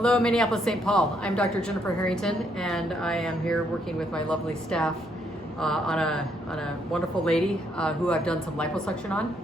Hello, Minneapolis, St. Paul. I'm Dr. Jennifer Harrington, and I am here working with my lovely staff on a wonderful lady who I've done some liposuction on.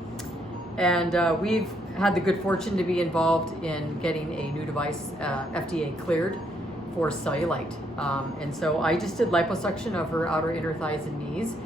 And we've had the good fortune to be involved in getting a new device FDA cleared for cellulite. And so I just did liposuction of her outer inner thighs and knees.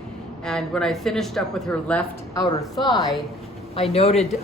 And when I finished up with her left outer thigh, I noted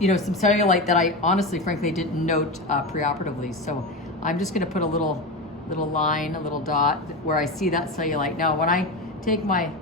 some cellulite that I honestly, frankly, didn't note preoperatively. So I'm just going to put a little line, a little dot where I see that cellulite. Now, when I take my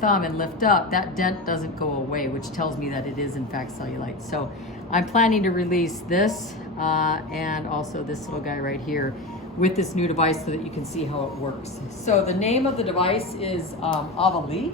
thumb and lift up, that dent doesn't go away, which tells me that it is in fact cellulite. So I'm planning to release this and also this little guy right here with this new device so that you can see how it works. So the name of the device is Aveli,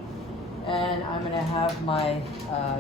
and I'm going to have my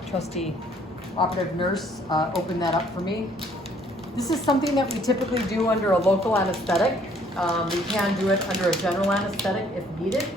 trusty operative nurse open that up for me. This is something that we typically do under a local anesthetic. We can do it under a general anesthetic if needed.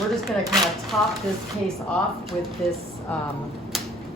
We're just going to kind of top this case off with this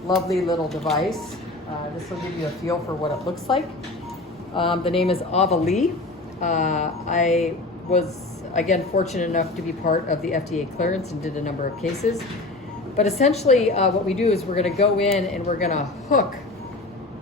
lovely little device. This will give you a feel for what it looks like. The name is Aveli. I was, again, fortunate enough to be part of the FDA clearance and did a number of cases. But essentially what we do is we're going to go in and we're going to hook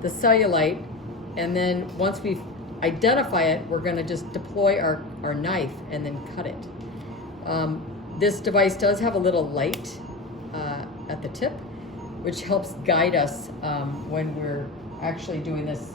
the cellulite, and then once we identify it, we're going to just deploy our knife and then cut it. This device does have a little light at the tip, which helps guide us when we're actually doing this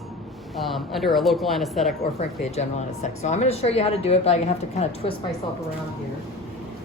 under a local anesthetic or frankly a general anesthetic. So I'm going to show you how to do it, but I have to kind of twist myself around here.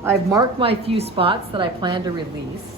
I've marked my few spots that I plan to release.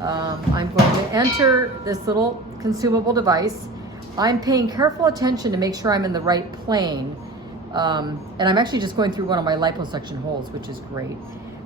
I'm going to enter this little consumable device. I'm paying careful attention to make sure I'm in the right plane. And I'm actually just going through one of my liposuction holes, which is great.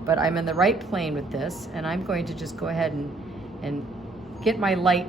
But I'm in the right plane with this, and I'm going to just go ahead and get my light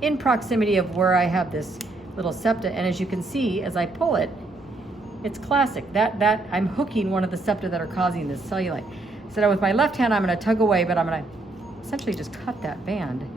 in proximity of where I have this little septa. And as you can see, as I pull it, it's classic. That I'm hooking one of the septa that are causing this cellulite. So now with my left hand, I'm going to tug away, but I'm going to essentially just cut that band.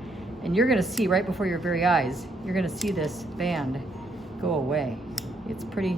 And you're going to see right before your very eyes, you're going to see this band go away. It's pretty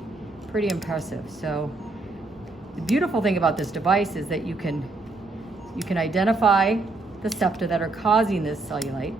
impressive. So the beautiful thing about this device is that you can identify the septa that are causing this cellulite.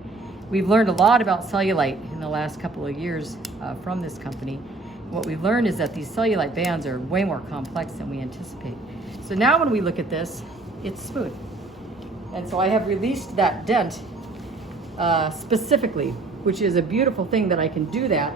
We've learned a lot about cellulite in the last couple of years from this company. What we've learned is that these cellulite bands are way more complex than we anticipate. So now when we look at this, it's smooth. And so I have released that dent specifically, which is a beautiful thing that I can do that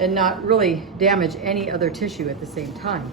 and not really damage any other tissue at the same time.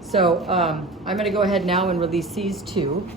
So I'm going to go ahead now and release these two.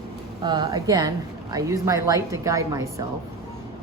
Again, I use my light to guide myself.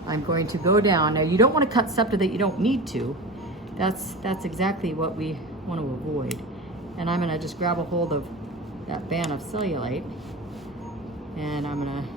I'm going to go down. Now you don't want to cut septa that you don't need to. That's exactly what we want to avoid. And I'm going to just grab a hold of that band of cellulite, and I'm going to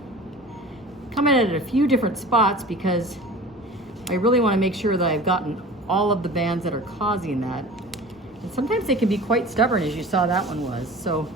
come in at a few different spots because I really want to make sure that I've gotten all of the bands that are causing that. And sometimes they can be quite stubborn, as you saw that one was. So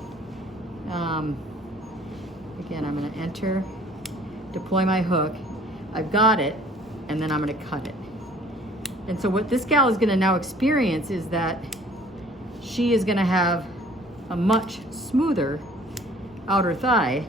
again, I'm going to enter, deploy my hook. I've got it, and then I'm going to cut it. And so what this gal is going to now experience is that she is going to have a much smoother outer thigh,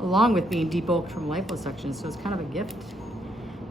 along with being debulked from liposuction. So it's kind of a gift,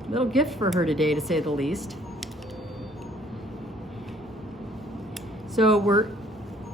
little gift for her today, to say the least. So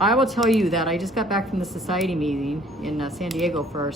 I will tell you that I just got back from the society meeting in San Diego for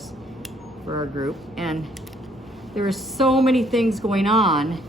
our group, and there are so many things going on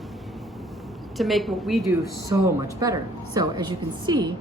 to make what we do so much better. So as you can see,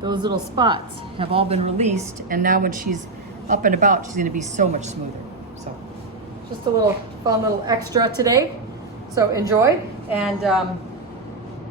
those little spots have all been released, and now when she's up and about, she's going to be so much smoother. So just a little fun little extra today. So enjoy, and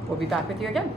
we'll be back with you again.